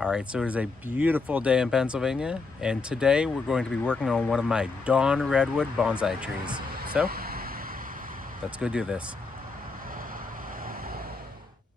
All right, so it is a beautiful day in Pennsylvania, and today we're going to be working on one of my Dawn Redwood bonsai trees. So, let's go do this.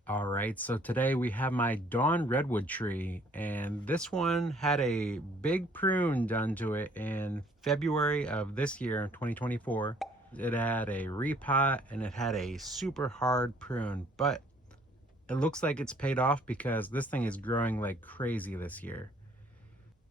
All right, so today we have my Dawn Redwood tree, and this one had a big prune done to it in February of this year, 2024. It had a repot and it had a super hard prune, but it looks like it's paid off because this thing is growing like crazy this year.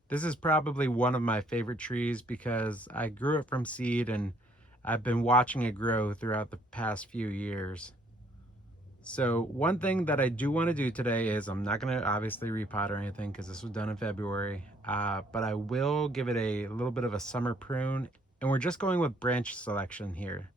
This is probably one of my favorite trees because I grew it from seed and I've been watching it grow throughout the past few years. So one thing that I do want to do today is I'm not going to obviously repot or anything because this was done in February, but I will give it a little bit of a summer prune, and we're just going with branch selection here.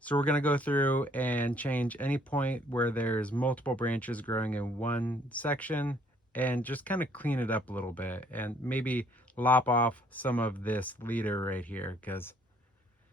So we're going to go through and change any point where there's multiple branches growing in one section and just kind of clean it up a little bit and maybe lop off some of this leader right here because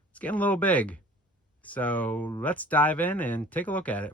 it's getting a little big. So let's dive in and take a look at it.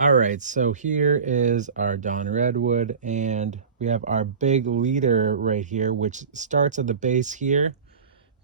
All right, so here is our Dawn Redwood, and we have our big leader right here, which starts at the base here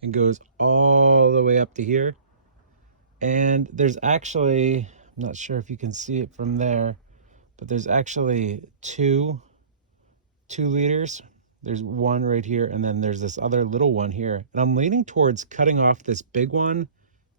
and goes all the way up to here. And there's actually, I'm not sure if you can see it from there, but there's actually two leaders. There's one right here, and then there's this other little one here. And I'm leaning towards cutting off this big one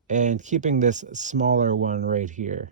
and keeping this smaller one right here.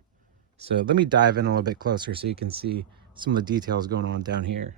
So let me dive in a little bit closer so you can see some of the details going on down here.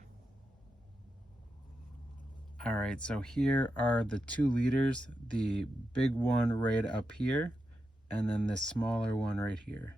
All right, so here are the two leaders, the big one right up here, and then the smaller one right here.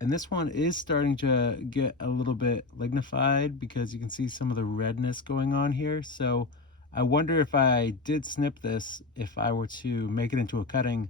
And this one is starting to get a little bit lignified because you can see some of the redness going on here. So I wonder if I did snip this, if I were to make it into a cutting,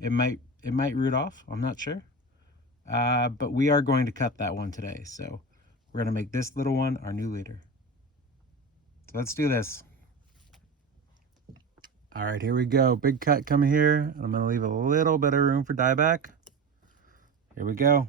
it might root off. I'm not sure. But we are going to cut that one today. So we're going to make this little one our new leader. So let's do this. All right, here we go. Big cut coming here. I'm going to leave a little bit of room for dieback. Here we go.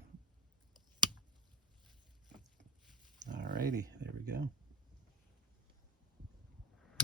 All righty, there we go.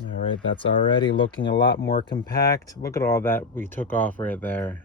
All right, that's already looking a lot more compact. Look at all that we took off right there.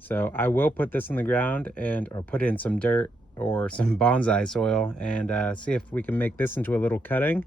So I will put this in the ground or put in some dirt or some bonsai soil and see if we can make this into a little cutting.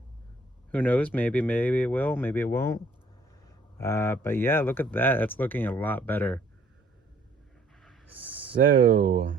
Who knows, maybe it will, maybe it won't. But yeah, look at that, that's looking a lot better. So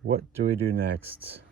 what do we do next?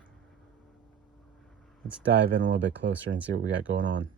Let's dive in a little bit closer and see what we got going on.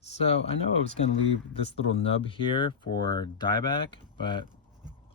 So I know I was going to leave this little nub here for dieback, but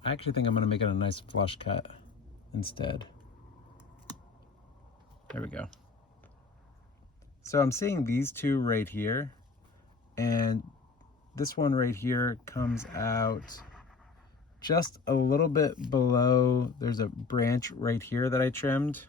I actually think I'm going to make it a nice flush cut instead. There we go. So I'm seeing these two right here, and this one right here comes out just a little bit below. There's a branch right here that I trimmed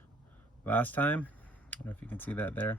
last time. I don't know if you can see that there.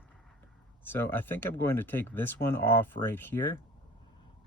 So I think I'm going to take this one off right here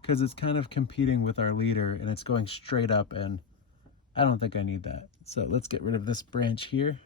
because it's kind of competing with our leader and it's going straight up, and I don't think I need that. So let's get rid of this branch here.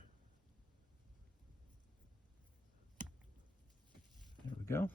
There we go.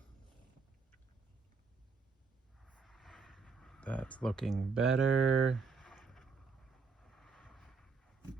That's looking better.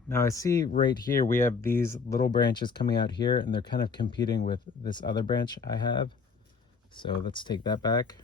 Now I see right here we have these little branches coming out here and they're kind of competing with this other branch I have. So let's take that back.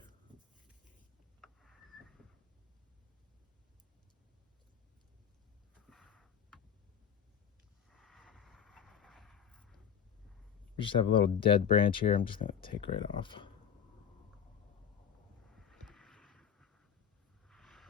We just have a little dead branch here. I'm just going to take right off.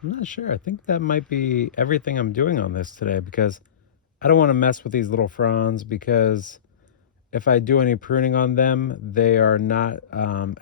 I'm not sure. I think that might be everything I'm doing on this today because I don't want to mess with these little fronds because if I do any pruning on them, they are not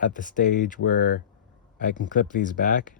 at the stage where I can clip these back.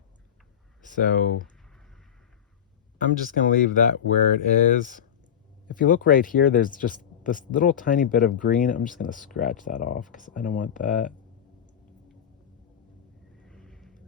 So I'm just going to leave that where it is. If you look right here, there's just this little tiny bit of green. I'm just going to scratch that off because I don't want that.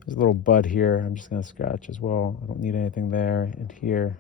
There's a little bud here. I'm just going to scratch as well. I don't need anything there and here.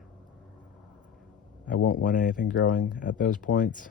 I won't want anything growing at those points.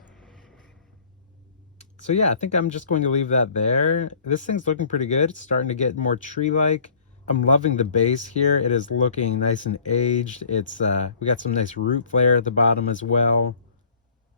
So yeah, I think I'm just going to leave that there. This thing's looking pretty good. It's starting to get more tree-like. I'm loving the base here. It is looking nice and aged. It's we got some nice root flare at the bottom as well.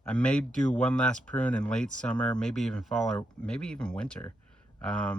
I may do one last prune in late summer, maybe even fall, or maybe even winter. I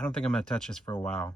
don't think I'm gonna touch this for a while.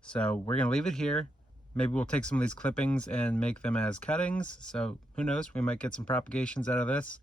So we're gonna leave it here. Maybe we'll take some of these clippings and make them as cuttings. So who knows, we might get some propagations out of this.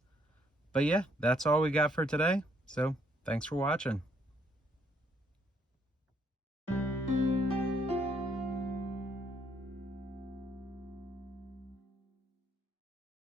But yeah, that's all we got for today. So thanks for watching.